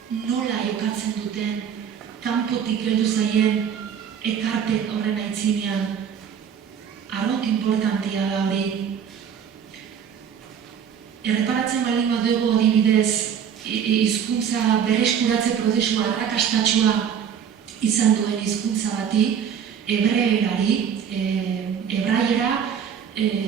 nola jokatzen duten, kanpotik heldu zaien ekarpen horren aitzinean. Arrot importantia da hori. Erreparatzen baldin badugu adibidez, hizkuntza berreskuratze prozesua arrakastatsua izan duen hizkuntza bati, hebraiera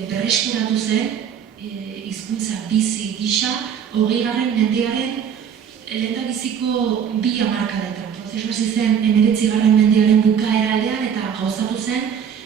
berreskuratu zen hizkuntza bizi gisa 20. mendearen lehendabiziko 2 hamarkadetan. Prozesua hasi zen 19. mendearen bukaera aldean eta gauzatu zen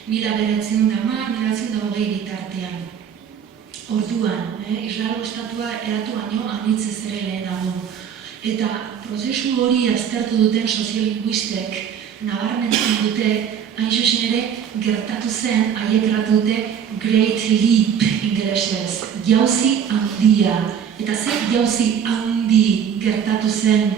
1910-1920 bitartean. Orduan, Israel estatua eratu baino anitz ez ere lehenago. Eta prozesu hori aztertu duten soziolinguistek nabarmentzen dute, hain zuzen ere gertatu zen, haiek erratu dute Great Leap ingelesez, jauzi handia. Eta zer jauzi handi gertatu zen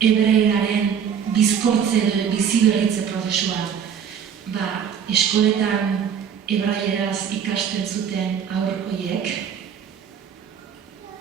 hebreeraren bizkortze edo biziberritze prozesua. Eskoletan hebraieraz ikasten zuten aur horiek,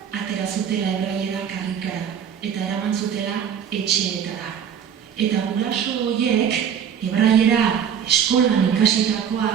atera zutela hebraiera karrikara eta eraman zutela etxeetara. Eta guraso horiek hebraiera eskolan ikasitakoa,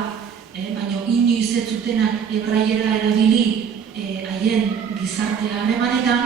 baina inoiz ez zutenak hebraiera erabili haien gizartea harremanetan,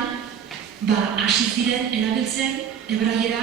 hasi ziren erabiltzen hebraiera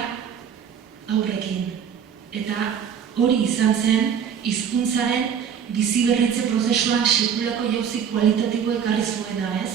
aurrekin. Eta hori izan zen hizkuntzaren biziberritze prozesuan sekulako jauzi kualitatibo ekarri zuena, ez?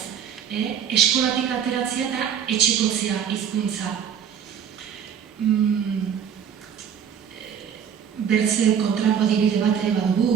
Eskolatik ateratzea eta etxekotzea hizkuntza. Bertze kontrako adibide bat ere badugu.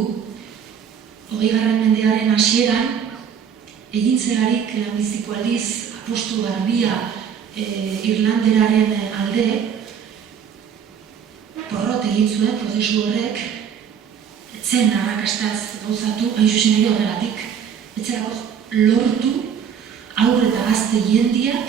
20. mendearen hasieran, egin zelarik lehenbiziko aldiz apostu garbia irlanderaren alde, porrot egin zuen prozesu horrek, etzen arrakastaz gauzatu, hain zuzen ere horregatik, etzerako lortu aur eta gazte jendiak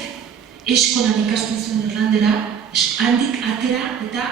eskolan ikasten zuen irlandera, handik atera eta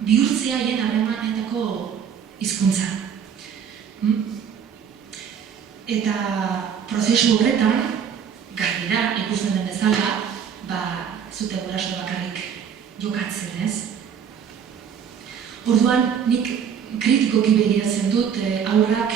bihurtzea haien harremanetako hizkuntza. Eta prozesu horretan, gainera ikusten den bezala, zute guraso bakarrik jokatzen, ez? Orduan, nik kritikoki begiratzen dut aurrak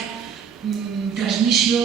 transmisio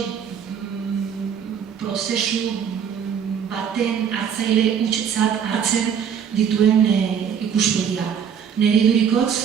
prozesu baten hartzaile hutsetzat hartzen dituen ikuspegia. Nire idurikotz,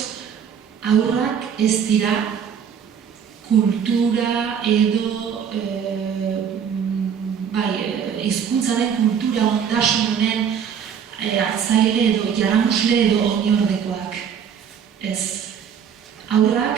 aurrak ez dira kultura edo hizkuntzaren kultura ondasunen hartzaile edo jaramusle edo oinordekoak. Ez, aurrak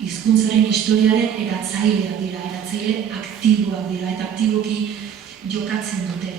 hizkuntzaren historiaren eratzaileak dira, eratzaile aktiboak dira eta aktiboki jokatzen dute.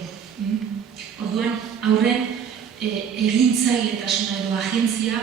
Orduan, aurren egintzailetasuna edo agentzia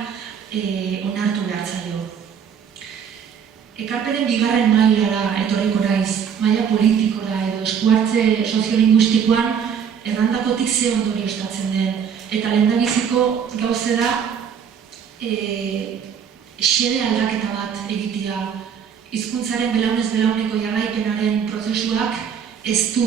onartu behar zaio. Ekarpenen 2. mailara etorriko naiz, maila politikora edo eskuartze soziolinguistikoan errandakotik ze ondorio estatzen den. Eta lehendabiziko gauze da xede aldaketa bat egitea. Hizkuntzaren belaunez belauneko jarraipenaren prozesuak ez du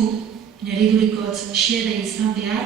nire idurikotz xede izan behar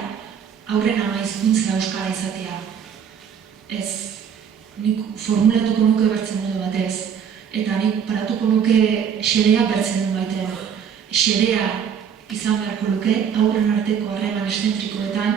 aurren ama hizkuntza euskara izatea. Ez, nik formulatuko nuke bertzen modu batez. Eta nik paratuko nuke xedea bertzen duen baitean. Xedea izan beharko luke aurren arteko harreman eszentrikoetan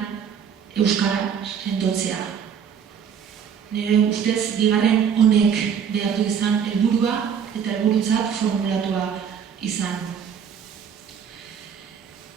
euskara sendotzea. Nire ustez, 2. honek behatu izan helburua eta helburutzat formulatua izan.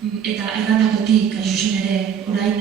eta errandakotik, zuzen ere, orain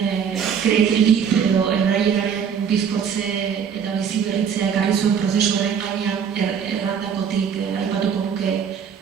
Great Leap edo erraileraren bizkotze eta bizi berritzea ekarri zuen prozesu horren gainean errandakotik aipatuko nuke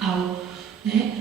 hau.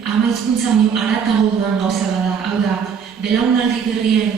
Ama hizkuntza haratago dudan gauza bada, hau da, belaunaldi berrien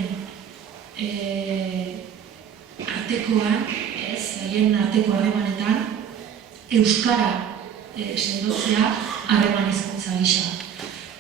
artekoan, haien arteko harremanetan, euskara sendotzea harreman hizkuntza gisa.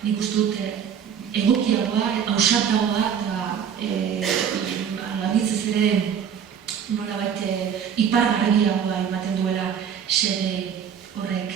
Nik uste dut egokiagoa, ausartagoa eta alditzez ere nolabait ipargarriagoa ematen duela xede horrek.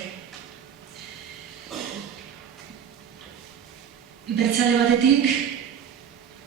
Bertzale batetik,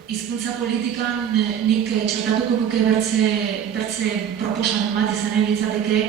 hizkuntza politikan nik txertatuko nuke bertze proposamen bat izan litzateke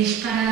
euskara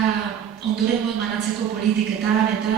ondorengoen banatzeko politiketan eta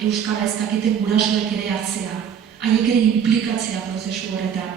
euskara ez dakiten gurasoek ere hartzea, haiek ere implikatzea prozesu horretan.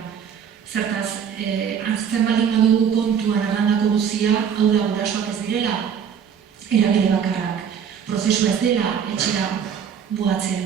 Zertaz, antzten baldin badugu kontuan arrandako guzia, hau da gurasoak ez direla, eragile bakarrak, prozesua ez dela etxera buatzen.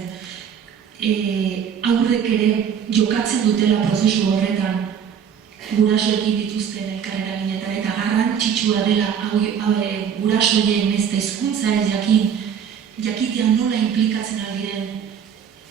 Aurrek ere jokatzen dutela prozesu horretan gurasoekin dituzten elkar eraginetan eta garrantzitsua dela gurasoien ez da hizkuntza ez jakitean nola implikatzen aldiren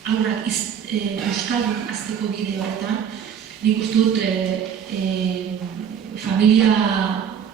aurrak euskaldun azteko bide horretan. Nik uste dut familia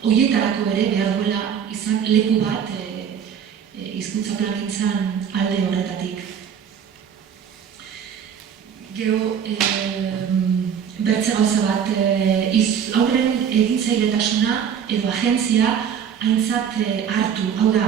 horietarako ere behar duela izan leku bat hizkuntza plangintzan alde horretatik. Gero, bertze gauza bat, aurren egintzailetasuna edo agentzia aintzat hartu. Hau da,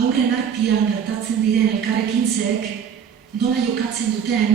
aurren artean gertatzen diren elkarrekintzek nola jokatzen duten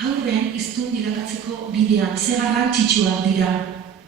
aurren hiztun bilakatzeko bidean. Zer garrantzitsuak dira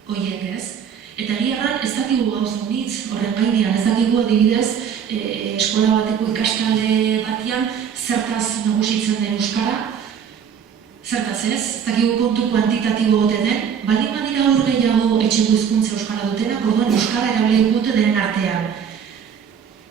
horiek ez? Eta egia ez dakigu gauza honitz horren gainean, ez dakigu adibidez eskola bateko ikastalde batian zertaz nagusitzen den euskara, zertaz ez, ez dakigu kontu kuantitatibo gote den, baldin badira aur gehiago etxeko hizkuntza euskara dutenak, orduan euskara erabiliko dute denen artean.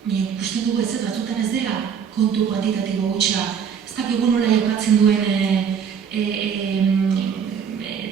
Baina ikusten dugu ez batzutan ez dela kontu kuantitatibo gutxa. Ez dakigu nola jokatzen duen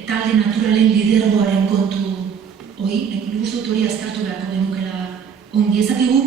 talde naturalen lidergoaren kontu hori, nik uste dut hori aztertu beharko genukela ongi. Ez dakigu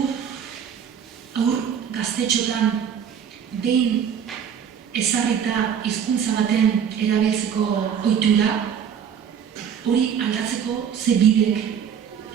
aur gaztetxotan behin ezarrita hizkuntza baten erabiltzeko ohitura, hori aldatzeko ze bidek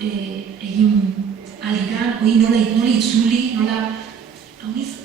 egin aliran, hori nola itzuli, nola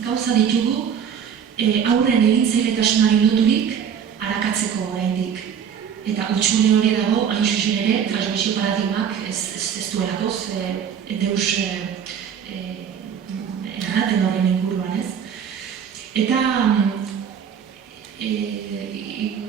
gauza ditugu aurren egintzailetasunari loturik arakatzeko oraindik. Eta hutsune hori dago, hain zuzen ere, transmisio paradigmak ez duelakoz, deus erraten horren inguruan ez. Eta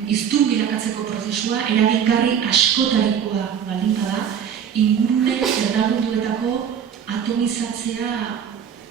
hiztun bilakatzeko prozesua eragingarri askotarikoa baldin bada, ingurune erraldoituetako atomizatzea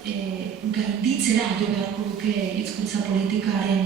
gainditzera jo beharko duke hizkuntza politikaren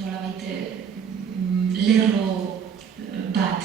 nolabait lerro bat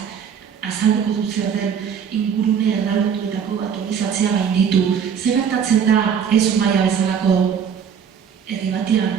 azalduko dut zer den ingurune erraldoituetako atomizatzea gainditu. Zer gertatzen da ez Zumaia bezalako herri batean,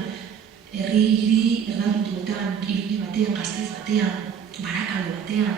herri hiri erraldoituetan, Iruña batean, Gasteiz batean, Barakaldo batean,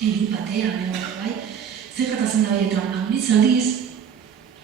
Irun batean, bai? Zer gertatzen da horietan, haunitz aldiz,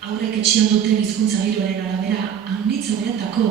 aurrek etxean duten hizkuntza giroaren arabera, haunitz horretako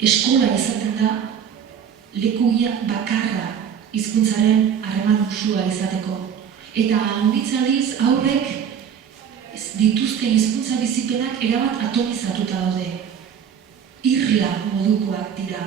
eskola izaten da lekuia bakarra hizkuntzaren harreman usua izateko. Eta haunitz aldiz, aurrek dituzten hizkuntza bizipenak erabat atomizatuta daude. Irla modukoak dira.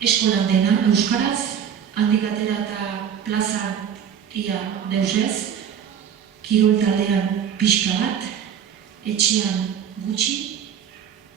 Eskolan dena, euskaraz, handik atera eta plazan ia deusez, kirol taldean pixka bat, etxean gutxi,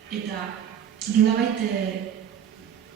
eta nolabait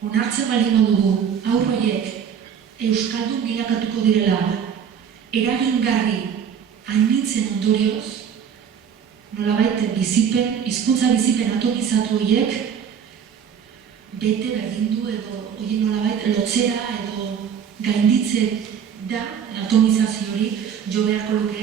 onartzen baldin dugu aurroiek euskaldun bilakatuko direla, eragingarri hainitzen ondorioz, nolabait bizipen, hizkuntza bizipen atomizatu horiek bete berdindu edo hori nolabait lotzera edo gainditze da atomizazio hori jo beharko luke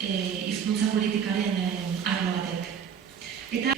hizkuntza politikaren arlo batek. Eta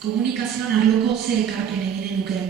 komunikazioan arloko ze ekarpen eginen duke.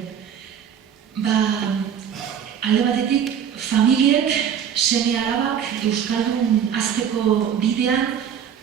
alde batetik, familiek, seme alabak, euskaldun hazteko bidean,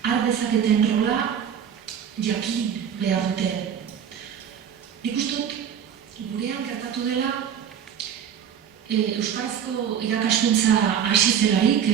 har dezaketen rola jakin behar dute. Nik uste dut, gurean gertatu dela, euskarazko irakaskuntza hasi zelarik,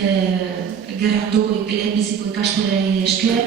gerra ondoko lehenbiziko ikaskolei esker,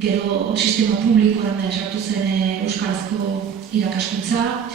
gero sistema publikoan sartu zen euskarazko irakaskuntza.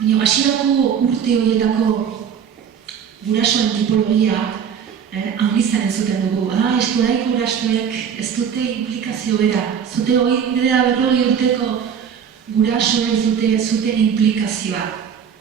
Baina hasierako urte horietako gurasoen tipologia handitzen entzuten dugu. Eskolaiko gurasoek ez dute implikazio bera. Zute hori bidea 40 urteko gurasoek zuten implikazioa.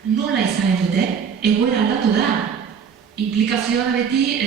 Nola izanen dute? Egoera aldatu da. Implikazioa beti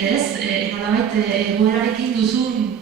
nolabait egoerarekin duzun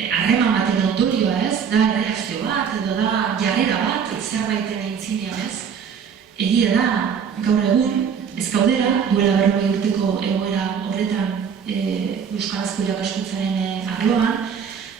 harreman baten ondorioa da erreakzio bat edo da jarrera bat zerbaiten aintzinean Egia da, gaur egun ez gaudela, duela 40 urteko egoera horretan euskarazko irakaskuntzaren arloan,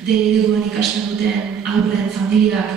ereduan ikasten duten aurren familiak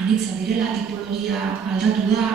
anitza direla, tipologia aldatu da,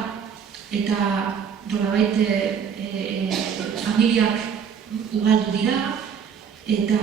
eta nolabait familiak ugaldu dira, eta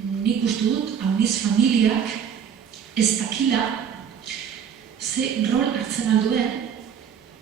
nik uste dut, handiz familiak ez dakila ze rol hartzen alduen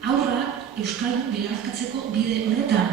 aurrak euskaldun bilakatzeko bide horretan.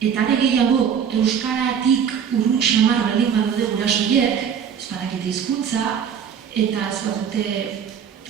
Eta are gehiago, euskaratik urrun xamar baldin badaude gurasoiek, ez badakite hizkuntza, eta ez badute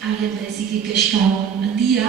agian bereziki keska handia,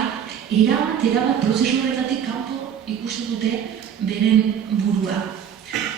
erabat prozesu horretatik kanpo ikusten dute beren burua.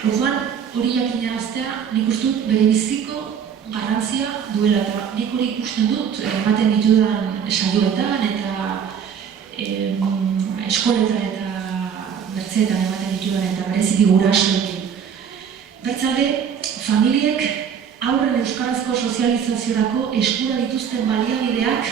Orduan, hori jakinaraztea, nik uste dut bere biziko garrantzia duela, eta nik hori ikusten dut, ematen ditudan saioetan eta eskoletan eta bertzeetan ematen ditudan eta bereziki gurasoekin. Bertzalde, familiek aurren euskarazko sozializaziorako eskura dituzten baliabideak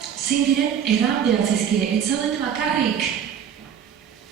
zein diren erran behar zaizkie. Ez zaudete bakarrik,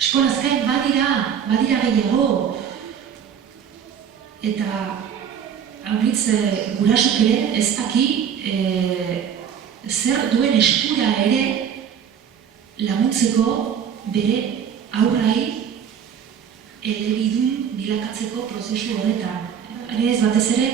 eskolaz gain badira gehiago. Eta haunitz gurasok ere ez daki zer duen eskura ere laguntzeko bere aurrai elebidun bilakatzeko prozesu horretan. Adibidez batez ere,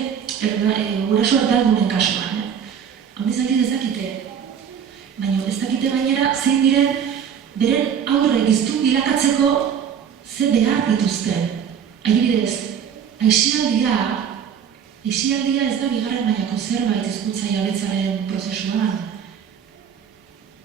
guraso erdaldunen kasuan. Haunitz aldiz ez dakite. Baina ez dakite gainera zein diren beren aurre giztun bilakatzeko ze behar dituzten. Adibidez, Aisialdia ez da bigarren mailako zerbait hizkuntza jabetzaren prozesuan.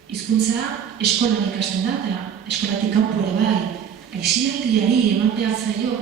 Hizkuntza eskolan ikasten da, eta eskolatik kanpo ere bai. Aisialdiari eman behar zaio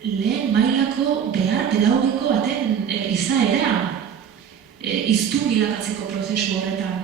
lehen mailako behar pedagogiko baten izaera hiztun bilakatzeko prozesu horretan.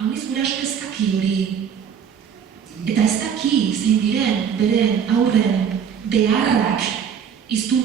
Hauniz gurasok ez daki hori. Eta ez daki zein diren beren aurren beharrak hiztun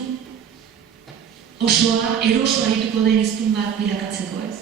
osoa, erosoa dituko den hiztun bat bilakatzeko ez.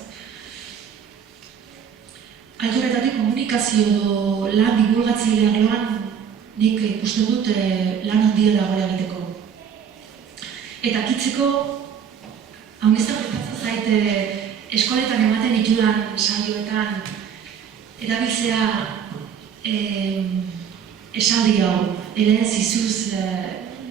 Alde horretatik komunikazio edo lan divulgatzaile arloan nik ikusten dut lan handia dagoela egiteko. Eta kitzeko, haunizta gertatzen zait eskoletan ematen ditudan saioetan erabiltzea esaldi hau. Helen Zizuz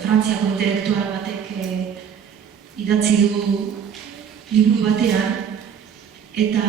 Frantziako intelektual batek idatzi du liburu batean, eta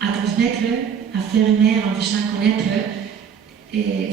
à transmettre, à faire aimer, en faisant connaître,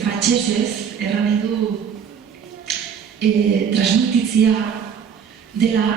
frantsesez erran du transmititzea dela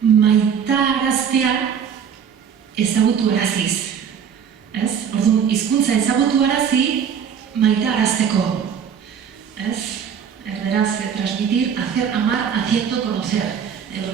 maitaraztea ezagutu araziz. Orduan, hizkuntza ezagutu arazi maitarazteko. Erderaz, transmitir, hacer amar, haciendo conocer.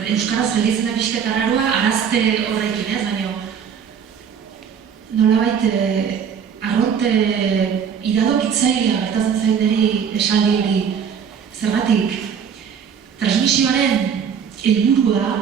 Euskaraz gelditzen da pixketa raroa, arazte horrekin, baina nolabait arronte iradokitzailea gertatzen zaiteri esaldi hori. Zergatik, transmisioaren helburua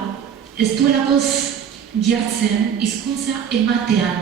ez duelakoz jartzen hizkuntza ematean.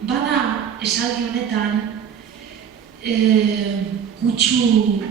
Bada esaldi honetan kutsu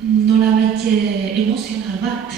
nolabait emozional bat,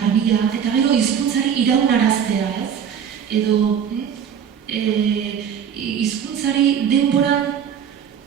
garbia, eta gero hizkuntzari iraunaraztea, ez? Edo hizkuntzari denboran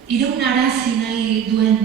iraunarazi nahi duen,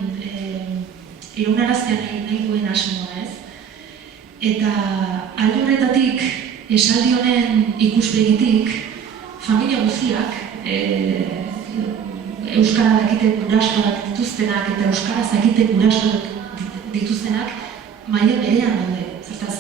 iraunaraztea nahi duen asmoa, ez? Eta alde horretatik, esaldi honen ikuspegitik, familia guztiak, euskara dakiten gurasoak dituztenak eta euskaraz dakiten gurasoak dituztenak maila berean daude. Zertaz,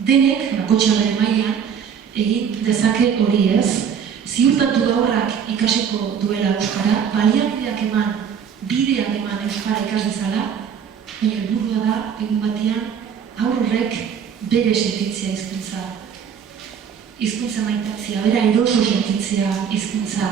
denek, bakotxa bere mailan, egin dezake hori ez, ziurtatu gaurrak ikasiko duela euskara, baliabideak eman, bideak eman euskara ikas dezala, baina helburua da, egun batean, aurrek bere sentitzea hizkuntza maitatzea, bera eroso sentitzea hizkuntza,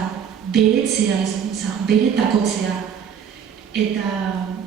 beretzea hizkuntza, beretakotzea. Eta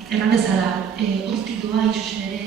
erran bezala, hortik doa izuzen ere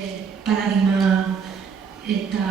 paradigma eta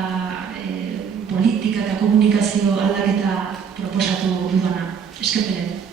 politika eta komunikazio aldaketa proposatu dudana. Eskerperen.